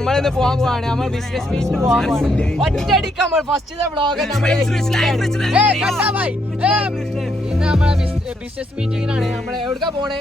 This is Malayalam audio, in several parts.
നമ്മളിന്ന് പോകാൻ പോവാണ്. നമ്മൾ ബിസിനസ് മീറ്റിന് പോകാൻ പോവാണ്. ഒറ്റയടിക്ക് നമ്മൾ ഫസ്റ്റ് വ്ളോഗ് ഇന്ന് നമ്മളെ ബിസിനസ് മീറ്റിങ്ങിനാണ്. നമ്മൾ എവിടേക്കാ പോണേ?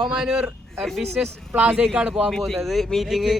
ഓമാനൂർ ബിസിനസ് പ്ലാസയ്ക്കാണ് പോകാൻ പോകുന്നത്. മീറ്റിംഗ്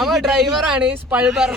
നമ്മളെ ഡ്രൈവറാണ് സ്പൾബർ.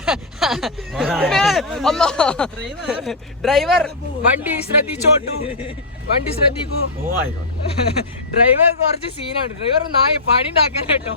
ഡ്രൈവർ വണ്ടി ശ്രദ്ധിച്ചോട്ടു, വണ്ടി ശ്രദ്ധിക്കൂ. ഡ്രൈവർ കുറച്ച് സീനാണ്. ഡ്രൈവർ നായി പണി ഉണ്ടാക്കാൻ കേട്ടോ.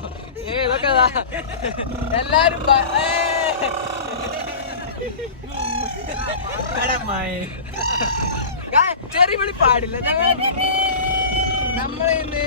ഇതൊക്കെ എല്ലാരും ചെറിയ വിളി പാടില്ല. നമ്മളിന്ന്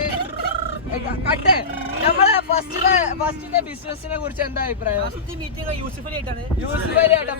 കട്ടെ നമ്മളെ ഫസ്റ്റിലെ ബിസിനസിനെ കുറിച്ച് എന്താ അഭിപ്രായം?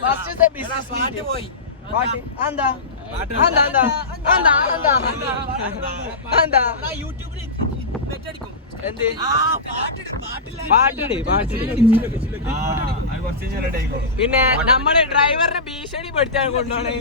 ഫസ്റ്റത്തെ ബിസിനസ് പോയി പാട്ട് എന്താ എന്ത് പിന്നെ നമ്മള് ഡ്രൈവറിനെ ഭീഷണി പെടുത്താൻ കൊണ്ടുപോണേ.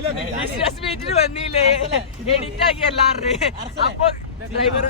ബിസിനസ് മീറ്റിന് വന്നില്ലേ എഡിറ്റ് ആക്കി എല്ലാവരുടെ. അപ്പൊ ഡ്രൈവർ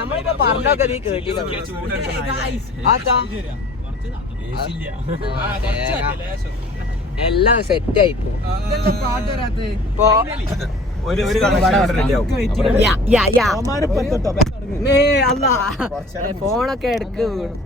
നമ്മളിപ്പോ പറഞ്ഞൊക്കെ നീ കേട്ടില്ല. എല്ലാം സെറ്റ് ആയിപ്പോ. ഇപ്പൊ ഫോണൊക്കെ എടുക്ക് വീണു.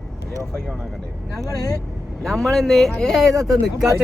നമ്മളിന്ന് ഏതൊക്കെ നിക്കാത്ത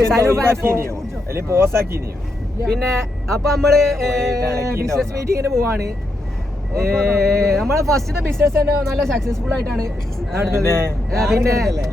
പിന്നെ അപ്പൊ നമ്മള് ബിസിനസ് മീറ്റിങ്ങിന് പോവാണ്. നമ്മളെ ഫസ്റ്റത്തെ ബിസിനസ് തന്നെ നല്ല സക്സസ്ഫുൾ ആയിട്ടാണ് നടന്നത്.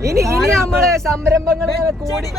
പിന്നെ ഇനി നമ്മള് സംരംഭങ്ങൾ കൂടി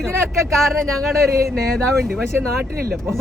ഇതിനൊക്കെ കാരണം ഞങ്ങളുടെ ഒരു നേതാവുണ്ട്, പക്ഷെ നാട്ടിലില്ല. ഇപ്പൊ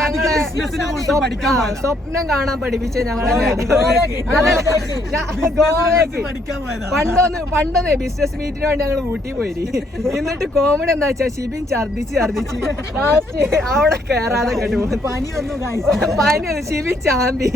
ഞങ്ങളെ സ്വപ്നം കാണാൻ പഠിപ്പിച്ച ഞങ്ങളെ പണ്ടൊന്നേ ബിസിനസ് മീറ്റിന് വേണ്ടി ഞങ്ങൾ ഊട്ടി പോയി. എന്നിട്ട് കോമഡി എന്താ വെച്ചാൽ ഷിബിൻ ഛർദിച്ച് ലാസ്റ്റ് അവിടെ കേറാതെ കേട്ടു. പനി ഷിബിൻ ചാമ്പി.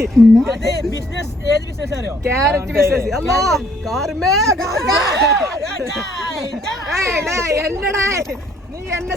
Carrot business. അല്ലോ എന്നടാ നീ എന്നെ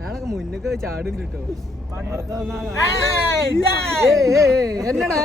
ഞാനൊക്കെ മുന്നൊക്കെ ചാടും കിട്ടോ. എന്നടാ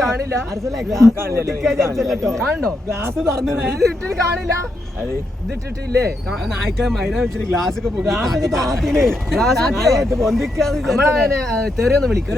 കാണില്ല കാണണ്ടോ? ഗ്ലാസ് ഇതിട്ടിട്ട് കാണില്ല. ഇതിട്ടിട്ടില്ലേ നായ്ക്കളെ മൈന വെച്ചിട്ട് ഗ്ലാസ് ഒക്കെ നമ്മളങ്ങനെ തെറിയൊന്നും വിളിക്കും.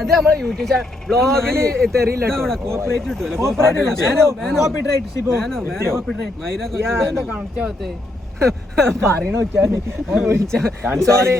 അത് നമ്മളെ യൂട്യൂബ് ചാനൽ ബ്ലോഗില് തെറിയില്ല. കണക്റ്റാവത്തെ പറയണ നോക്കിയാൽ സോറി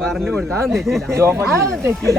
പറഞ്ഞു കൊടുത്താ തെറ്റില്ല.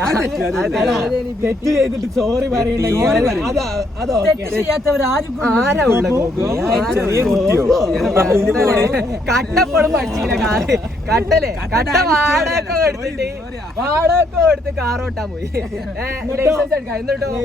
തെറ്റ് ചെയ്തിട്ട് സോറി പറയണ്ട. ആരാ ഉള്ള കട്ടപ്പോഴും പഠിച്ചില്ല. കട്ട വാടക എടുത്തിട്ട് കാറോട്ടാൻ പോയി. ലൈസൻസ് എടുക്കാം എന്നിട്ടോ